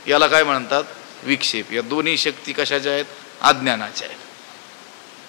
याला काय म्हणतात? विक्षेप. या दोन्ही शक्ती कशाच्या आहेत? अज्ञानाच्या आहेत.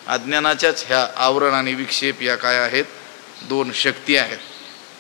अज्ञानाच्याच ह्या आवरण आणि विक्षेप या काय आहेत? दोन शक्ती आहेत.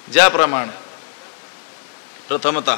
ज्याप्रमाणे प्रथमतः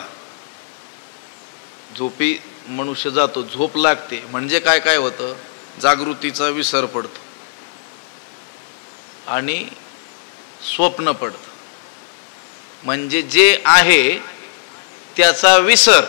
झोपी मनुष्य जातो, झोप लागते म्हणजे काय काय होतं? जागृतीचा विसर पडतो आणि स्वप्न पडतं. म्हणजे जे आहे त्याचा विसर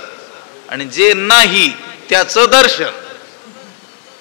आणि जे नाही त्याचं दर्शन.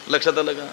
लक्षात आलं का?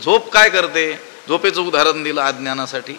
झोप काय करते? झोपेचं उदाहरण दिलं अज्ञानासाठी.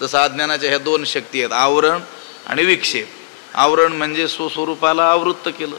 जसं अज्ञानाच्या ह्या दोन शक्ती आहेत, आवरण आणि विक्षेप. आवरण म्हणजे स्वस्वरूपाला आवृत्त केलं,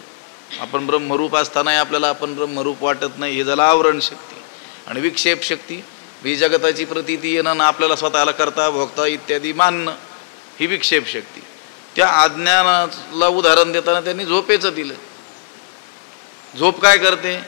आपण ब्रह्मरूप असतानाही आपल्याला आपण ब्रह्मरूप वाटत नाही, हे झालं आवरण शक्ती. आणि विक्षेप शक्ती ही जगताची प्रतीती येणं, आपल्याला स्वतःला करता भोगता इत्यादी मानणं, ही विक्षेप शक्ती. त्या अज्ञानाला उदाहरण देताना त्यांनी झोपेचं दिलं. झोप काय करते?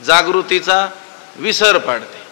जागृतीचा विसर पाडते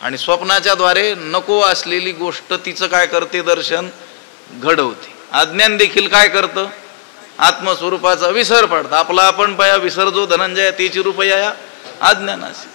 आणि स्वप्नाच्या द्वारे नको असलेली गोष्ट तिचं काय करते? दर्शन घडवते. अज्ञान देखील काय करतं? आत्मस्वरूपाचा विसर पाडतं. आपला आपण पया विसर जो धनंजय तेची रुपया अज्ञानाशी,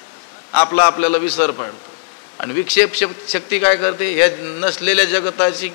आपला आपल्याला विसर पाडतो. आणि विक्षेप शक्ती काय करते? ह्या नसलेल्या जगताची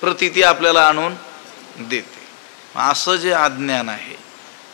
प्रतीती आपल्याला आणून देते. असं जे अज्ञान आहे,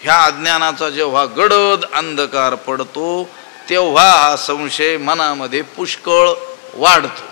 ह्या अज्ञानाचा जेव्हा गडद अंधकार पडतो तेव्हा हा संशय मनामध्ये पुष्कळ वाढतो.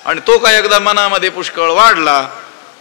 आणि तो काय एकदा मनामध्ये पुष्कळ वाढला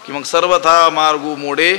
की मग सर्वथा मार्गू मोडे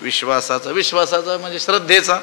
विश्वासाचा. विश्वासाचा म्हणजे श्रद्धेचा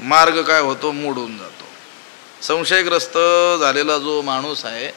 मार्ग काय होतो? मोडून जातो. संशयग्रस्त झालेला जो माणूस आहे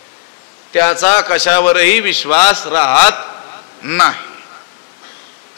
त्याचा कशावरही विश्वास राहत नाही.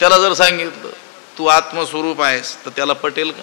त्याला जर सांगितलं तू आत्मस्वरूप आहेस तर त्याला पटेल का?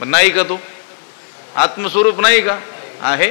पण नाही का? तू आत्मस्वरूप नाही का? आहे.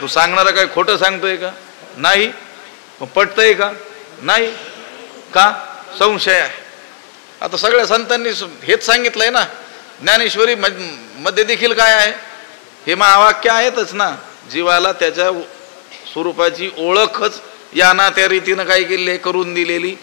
तू सांगणारा काय खोटं सांगतोय का? नाही. मग पटतंय का? नाही. का? संशय आहे. आता सगळ्या संतांनी हेच सांगितलंय ना. ज्ञानेश्वरी मध्ये देखील काय आहे? हे महावाक्य आहेतच ना. जीवाला त्याच्या स्वरूपाची ओळखच या ना त्या रीतीनं काय केली करून दिलेली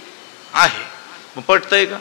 आहे. मग पटतंय का?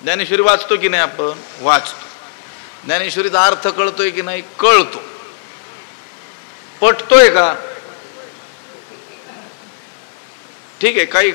ज्ञानेश्वरी वाचतो की नाही? आपण वाचतो. ज्ञानेश्वरीचा अर्थ कळतोय की नाही? कळतो. पटतोय का? ठीक आहे,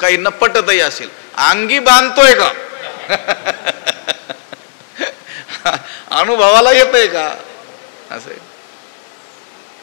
काही न पटतही असेल. अंगी बांधतोय का? अनुभवाला येतंय का? असं.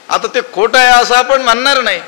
आता ते खोटं आहे असं आपण म्हणणार नाही,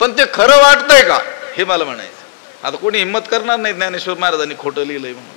पण ते खरं वाटतंय का हे मला म्हणायचं. आता कोणी हिंमत करणार नाही ज्ञानेश्वर महाराजांनी खोटं लिहिलंय म्हणून.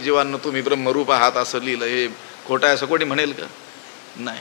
जीवांना तुम्ही ब्रह्मरूप आहात असं लिहिलं, हे खोटं आहे असं कोणी म्हणेल का? नाही.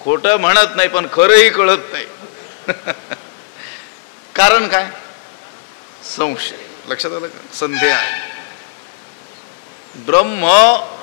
खोटं म्हणत नाही पण खरंही कळत नाही. कारण काय? संशय. लक्षात आलं का? संदेह आहे. ब्रह्म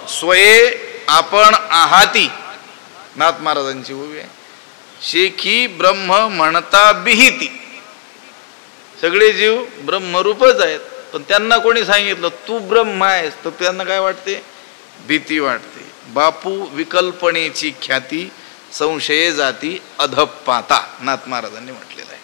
स्वये आपण आहाती, नाथ महाराजांची उभी आहे. शेखी ब्रह्म म्हणता बिहिती. सगळे जीव ब्रह्मरूपच आहेत, पण त्यांना कोणी सांगितलं तू ब्रह्म आहेस तर त्यांना काय वाटते? भीती वाटते. बापू विकल्पनेची ख्याती संशये जाती अधपाता, नाथ महाराजांनी म्हटलेलं आहे.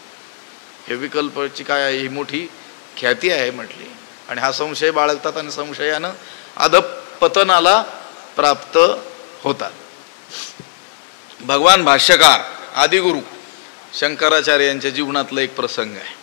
हे विकल्पाची काय आहे, ही मोठी ख्याती आहे म्हटली. आणि हा संशय बाळगतात आणि संशयानं अधपतनाला प्राप्त होतात. भगवान भाष्यकार आदिगुरु शंकराचार्य यांच्या जीवनातला एक प्रसंग आहे.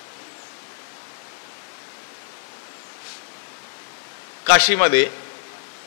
काशीमध्ये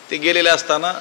ते गेलेले असताना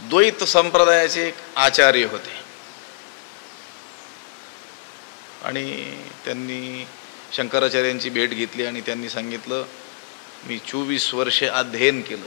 द्वैत संप्रदायाचे एक आचार्य होते आणि त्यांनी शंकराचार्यांची भेट घेतली आणि त्यांनी सांगितलं, मी 24 वर्षे अध्ययन केलं,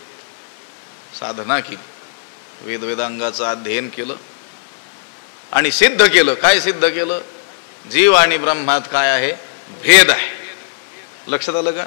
साधना केली, वेदांगाचं अध्ययन केलं आणि सिद्ध केलं. काय सिद्ध केलं? जीव आणि ब्रह्मात काय आहे? भेद आहे. लक्षात आलं का?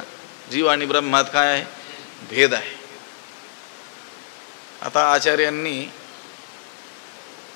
जीव आणि ब्रह्मात काय आहे? भेद आहे. आता आचार्यांनी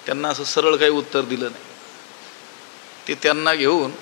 त्यांना असं सरळ काही उत्तर दिलं नाही. ते त्यांना घेऊन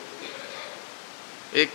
एक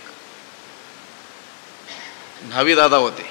न्हावी दादा होते.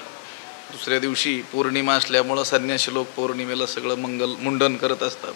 दुसऱ्या दिवशी पौर्णिमा असल्यामुळं संन्यासी लोक पौर्णिमेला सगळं मुंडन करत असतात.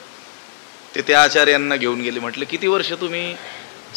ते त्या आचार्यांना घेऊन गेले. म्हटले, किती वर्ष तुम्ही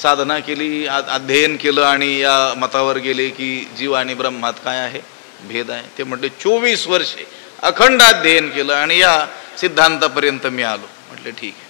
साधना केली, अध्ययन केलं आणि या मतावर गेले की जीव आणि ब्रह्मात काय आहे? भेद आहे. ते म्हटले, 24 वर्षे अखंड अध्ययन केलं आणि या सिद्धांतापर्यंत मी आलो. म्हटले ठीक आहे.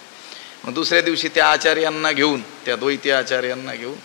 मग दुसऱ्या दिवशी त्या आचार्यांना घेऊन, त्या द्वैती आचार्यांना घेऊन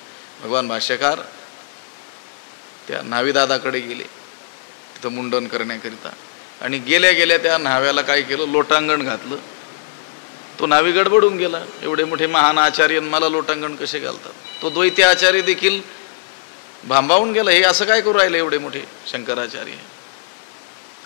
भगवान भाष्यकार त्या न्हावीदादाकडे गेले, तिथं मुंडन करण्याकरिता. आणि गेल्या गेल्या त्या न्हाव्याला काय केलं? लोटांगण घातलं. तो न्हावी गडबडून गेला, एवढे मोठे महान आचार्य मला लोटांगण कसे घालतात? तो द्वैती आचार्य देखील भांबावून गेला, हे असं काय करू राहिले एवढे मोठे शंकराचार्य?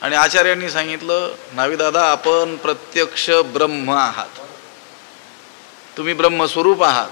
आणि आचार्यांनी सांगितलं, न्हावी दादा, आपण प्रत्यक्ष ब्रह्म आहात, तुम्ही ब्रह्मस्वरूप आहात,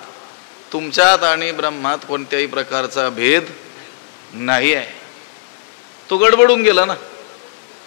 तुमच्यात आणि ब्रह्मात कोणत्याही प्रकारचा भेद नाही आहे. तो गडबडून गेला ना.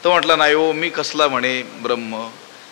तो म्हटला, नाही हो, मी कसला म्हणे ब्रह्म,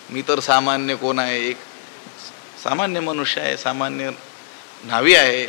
मी तर सामान्य कोण आहे, एक सामान्य मनुष्य आहे, सामान्य न्हावी आहे,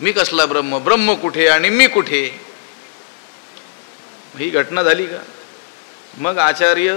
मी कसला ब्रह्म, ब्रह्म कुठे आणि मी कुठे? ही घटना झाली का? मग आचार्य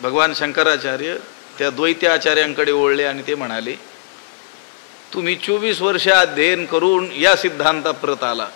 भगवान शंकराचार्य त्या द्वैती आचार्यांकडे ओळले आणि ते म्हणाले, तुम्ही 24 वर्ष अध्ययन करून या सिद्धांता परत आला.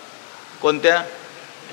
कोणत्या?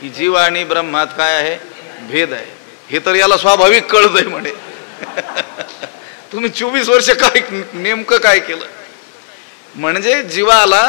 की जीव आणि ब्रह्मात काय आहे? भेद आहे. हे तर याला स्वाभाविक कळतंय म्हणे. तुम्ही 24 वर्ष काय नेमकं काय केलं? म्हणजे जीवाला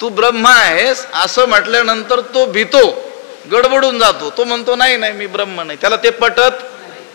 तू ब्रह्म आहेस असं म्हटल्यानंतर तो भीतो, गडबडून जातो. तो म्हणतो, नाही नाही, मी ब्रह्म नाही. त्याला ते पटत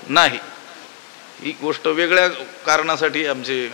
नाही. ही गोष्ट वेगळ्या कारणासाठी आमचे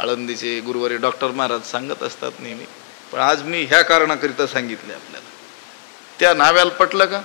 आळंदीचे गुरुवारी डॉक्टर महाराज सांगत असतात नेहमी, पण आज मी ह्या कारणाकरिता सांगितले आपल्याला. त्या न्हाव्याला पटलं का?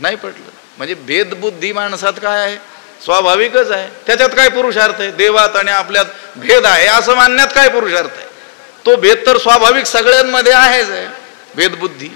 नाही पटलं. म्हणजे भेदबुद्धी माणसात काय आहे? स्वाभाविकच आहे. त्याच्यात काय पुरुषार्थ आहे? देवात आणि आपल्यात भेद आहे असं मानण्यात काय पुरुषार्थ आहे? तो भेद तर स्वाभाविक सगळ्यांमध्ये आहेच आहे. भेदबुद्धी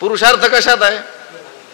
पुरुषार्थ कशात आहे?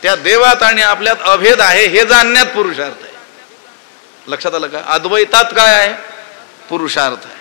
त्या देवात आणि आपल्यात अभेद आहे हे जाणण्यात पुरुषार्थ आहे. लक्षात आलं का? अद्वैतात काय आहे? पुरुषार्थ आहे.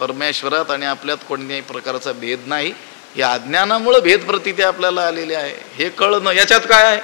परमेश्वरात आणि आपल्यात कोणत्याही प्रकारचा भेद नाही. या अज्ञानामुळे भेद प्रतीती आपल्याला आलेली आहे. हे कळणं, याच्यात काय आहे?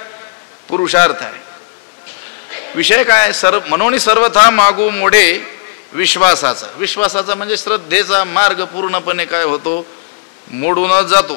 पुरुषार्थ आहे. विषय काय? म्हणून सर्वथा मागू मोडे विश्वासाचा. विश्वासाचा म्हणजे श्रद्धेचा मार्ग पूर्णपणे काय होतो? मोडूनच जातो.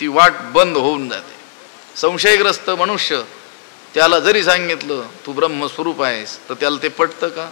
ती वाट बंद होऊन जाते. संशयग्रस्त मनुष्य, त्याला जरी सांगितलं तू ब्रह्मस्वरूप आहेस, तर त्याला ते पटतं का?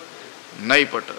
नाही पटत.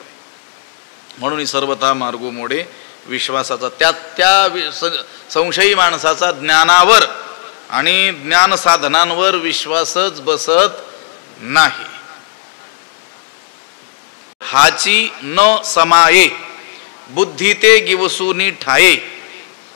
म्हणून सर्वथा मार्गो मोडे विश्वासाचा. त्या संशयी माणसाचा ज्ञानावर आणि ज्ञान साधनांवर विश्वासच बसत नाही. हाची न समाये बुद्धी ते गिवसूनी ठाये,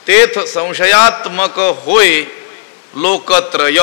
तेथ संशयात्मक होय लोकत्रय.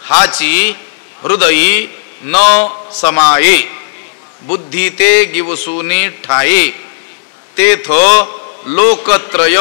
हाची हृदयी न समाये बुद्धी ते गिवसूनी ठाये, तेथ लोकत्रय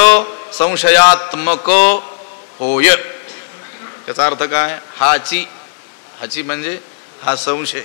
संशयात्मक होय. त्याचा अर्थ काय? हाची, हाची म्हणजे हा संशय.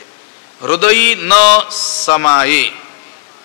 हृदयी न समाये,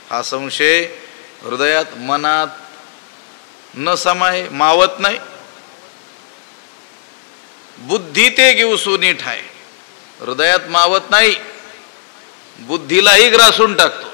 हा संशय हृदयात मनात न समाये, मावत नाही. बुद्धी ते गिवसूनी ठाय, हृदयात मावत नाही, बुद्धीलाही ग्रासून टाकतो.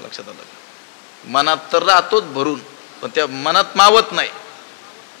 लक्षात आलं का? मनात तर राहतोच भरून, पण त्या मनात मावत नाही.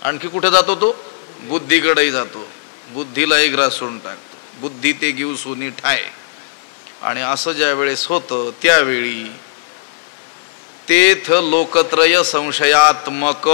आणखी कुठे जातो तो? बुद्धीकडेही जातो, बुद्धीलाही ग्रासून टाकतो. बुद्धी ते घेऊ सोनी ठाय. आणि असं ज्या वेळेस होतं त्यावेळी तेथ लोकत्रय संशयात्मक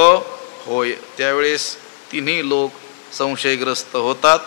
होय. त्यावेळेस तिन्ही लोक संशयग्रस्त होतात.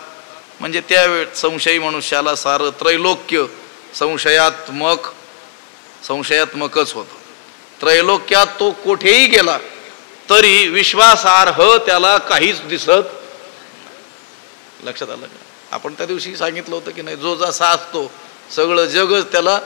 म्हणजे त्यावेळेस संशयी मनुष्याला सारं त्रैलोक्य संशयात्मकच होतं. त्रैलोक्यात तो कुठेही गेला तरी विश्वासार्ह त्याला काहीच दिसत. लक्षात आलं का? आपण त्या दिवशी सांगितलं होतं की नाही, जो जसा असतो सगळं जगच त्याला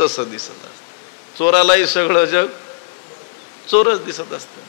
तसं दिसत असतं. चोरालाही सगळं जग चोरच दिसत असतं.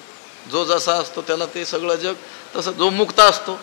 जो जसा असतो त्याला ते सगळं जग तसं. जो मुक्त असतो,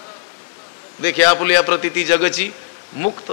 देखे आपुल्या प्रतीती जगची मुक्त,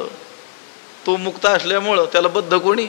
तो मुक्त असल्यामुळं त्याला बद्ध कोणी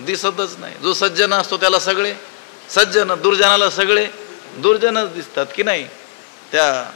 दिसतच नाही. जो सज्जन असतो त्याला सगळे सज्जन, दुर्जनाला सगळे दुर्जनच दिसतात की नाही. त्या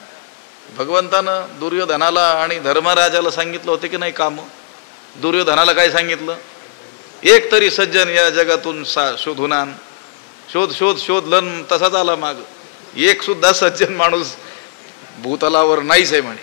भगवंतानं दुर्योधनाला आणि धर्मराजाला सांगितलं होतं की नाही काम. दुर्योधनाला काय सांगितलं? एक तरी सज्जन या जगातून शोधून आण. शोधलं तसाच आला माग. एक सुद्धा सज्जन माणूस भूतलावर नाहीच आहे म्हणे.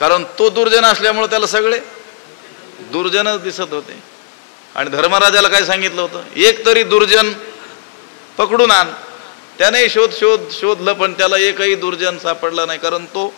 कारण तो दुर्जन असल्यामुळे त्याला सगळे दुर्जनच दिसत होते. आणि धर्मराजाला काय सांगितलं होतं? एक तरी दुर्जन पकडून आण. त्याने शोधलं पण त्याला एकही दुर्जन सापडला नाही. कारण तो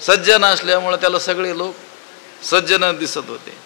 सज्जन असल्यामुळे त्याला सगळे लोक सज्जन दिसत होते.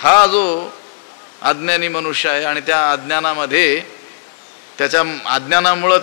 हा जो अज्ञानी मनुष्य आहे आणि त्या अज्ञानामध्ये त्याच्या अज्ञानामुळं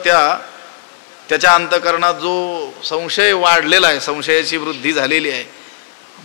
त्याच्या अंतःकरणात जो संशय वाढलेला आहे, संशयाची वृद्धी झालेली आहे,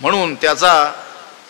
म्हणून त्याचा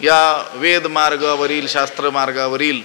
या वेद मार्गावरील शास्त्र मार्गावरील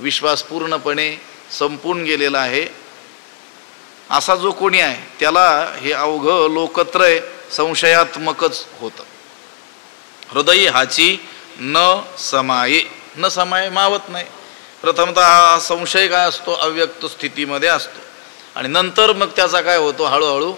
विश्वास पूर्णपणे संपून गेलेला आहे. असा जो कोणी आहे त्याला हे अवघं लोकत्रय संशयात्मकच होतं. हृदय हाची न समाये. न समाये मावत नाही. प्रथमतः हा संशय काय असतो? अव्यक्त स्थितीमध्ये असतो. आणि नंतर मग त्याचा काय होतो? हळूहळू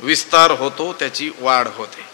विस्तार होतो, त्याची वाढ होते.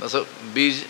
जसं बीज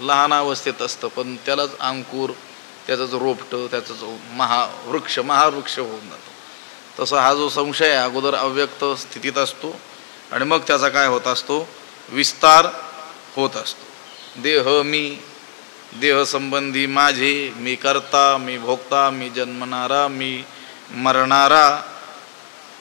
लहान अवस्थेत असतं पण त्यालाच अंकुर, त्याचंच रोपटं, त्याचंच महावृक्ष होऊन जातो. तसं हा जो संशय आहे अगोदर अव्यक्त स्थितीत असतो आणि मग त्याचा काय होत असतो? विस्तार होत असतो. देह मी, देह संबंधी माझे, मी करता, मी भोगता, मी जन्मणारा, मी मरणारा,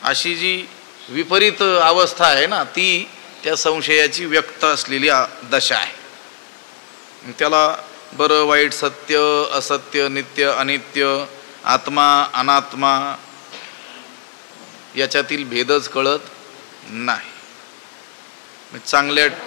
अशी जी विपरीत अवस्था आहे ना, ती त्या संशयाची व्यक्त असलेली दशा आहे. त्याला बरं वाईट, सत्य असत्य, नित्य अनित्य, आत्मा अनात्मा याच्यातील भेदच कळत नाही.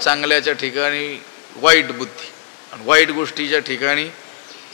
चांगल्याच्या ठिकाणी वाईट बुद्धी आणि वाईट गोष्टीच्या ठिकाणी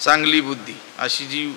चांगली बुद्धी, अशी जी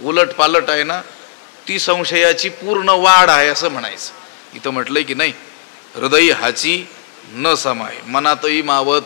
उलट पालट आहे ना, ती संशयाची पूर्ण वाढ आहे असं म्हणायचं. इथं म्हटलंय की नाही, हृदय हाची न समाय, मनातही मावत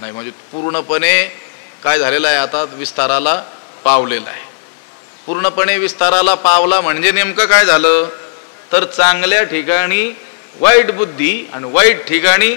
नाही. म्हणजे पूर्णपणे काय झालेलं आहे? आता विस्ताराला पावलेला आहे. पूर्णपणे विस्ताराला पावला म्हणजे नेमकं काय झालं? तर चांगल्या ठिकाणी वाईट बुद्धी आणि वाईट ठिकाणी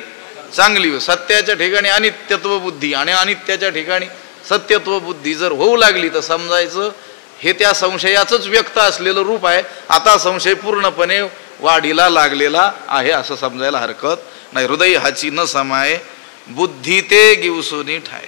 चांगली, सत्याच्या ठिकाणी अनित्यत्व बुद्धी आणि अनित्याच्या ठिकाणी सत्यत्व बुद्धी जर होऊ लागली तर समजायचं हे त्या संशयाचंच व्यक्त असलेलं रूप आहे. आता संशय पूर्णपणे वाढीला लागलेला आहे असं समजायला हरकत नाही. हृदय हाची न समाये, बुद्धी ते गिवसुनी ठाय.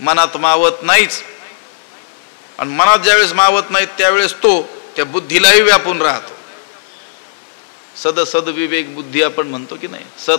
मनात मावत नाहीच. आणि मनात ज्यावेळेस मावत नाही त्यावेळेस तो त्या बुद्धीलाही व्यापून राहतो. सदविवेक बुद्धी आपण म्हणतो की नाही. सत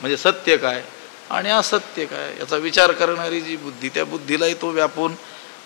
म्हणजे सत्य काय आणि असत्य काय याचा विचार करणारी जी बुद्धी, त्या बुद्धीलाही तो व्यापून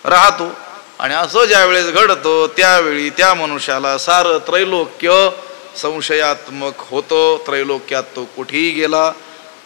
राहतो. आणि असं ज्यावेळेस घडतं त्यावेळी त्या मनुष्याला सारं त्रैलोक्य संशयात्मक होतं. त्रैलोक्यात तो कुठेही गेला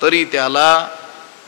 तरी त्याला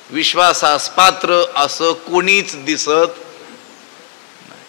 विश्वासास पात्र असं कोणीच दिसत नाही.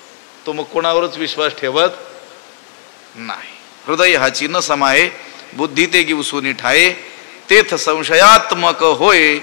तो मग कोणावरच विश्वास ठेवत नाही. हृदय हाची न समाये, बुद्धी ते गिवसुनी ठाये, तेथ संशयात्मक होय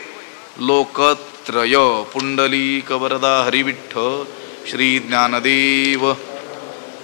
लोकत्रय. पुंडलीक वरदा हरिविठ्ठल श्री ज्ञानदेव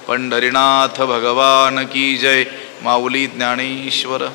पंढरीनाथ भगवान की जय. माऊली ज्ञानेश्वर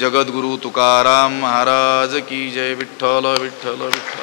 जगद्गुरु तुकाराम महाराज की जय. विठ्ठल विठ्ठल विठ्ठल.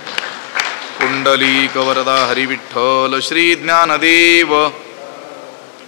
पुंडलीक वरदा हरिविठ्ठल श्री ज्ञानदेव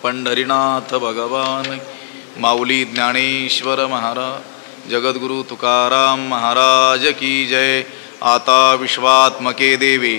पंढरीनाथ भगवान माऊली ज्ञानेश्वर महाराज जगद्गुरु तुकाराम महाराज की जय। आता विश्वात्मके देवे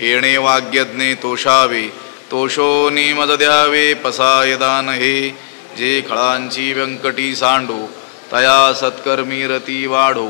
येणे वाग्यज्ञे तोषावे तोषोनी मज द्यावे पसाय दान हे। जे खळांची व्यंकटी सांडो तया सत्कर्मी रती वाढो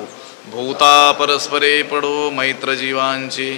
भूता परस्परे पडो मैत्र जीवांचे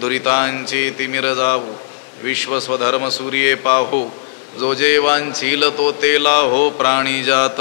दुरितांचे तिमिर जावो विश्व स्वधर्म सूर्ये पाहो जो जे वांछील तो तेला हो प्राणी जात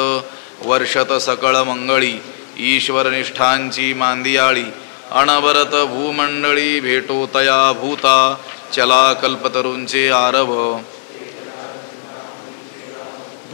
वर्षत सकळ मंगळी ईश्वर निष्ठांची मांदियाळी अनवरत भूमंडळी भेटो तया भूता चला कल्पतरूंचे आरभ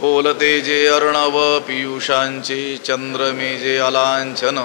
बोलते जे अर्णव पियुषांचे चंद्रमे जे अलांछन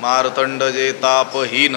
मार्तंड जे तापहीन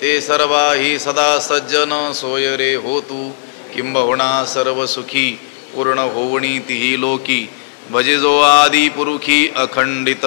ते सर्वाही सदा सज्जन सोय रे होतू किंबहुना सर्व सुखी पूर्ण होवणी तिही लोकी भजे जो आदि पुरुखी अखंडित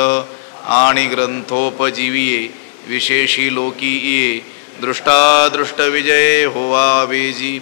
आणि ग्रंथोपजीविये विशेषी लोकी ये दृष्टादृष्ट विजय होवा वेजी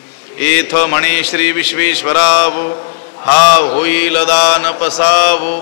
एथ म्हणे श्री विश्वेश्वरावो हा होईल दान पसावो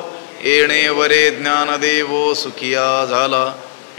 येणे वरे ज्ञानदेवो सुखिया झाला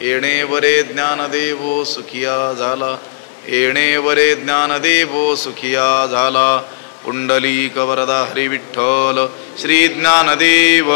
येणे वरे ज्ञानदेवो सुखिया झाला येणे वरे ज्ञानदेवो सुखिया झाला। पुंडलीक वरदा हरी विठ्ठल श्री ज्ञानदेव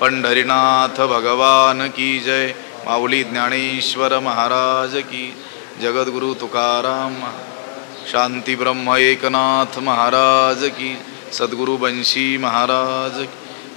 पंढरीनाथ भगवान की जय। माऊली ज्ञानेश्वर महाराज की जगद्गुरु तुकाराम शांती ब्रह्म एकनाथ महाराज की सद्गुरु बंशी महाराज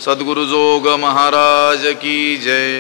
सद्गुरु जोग महाराज की जय।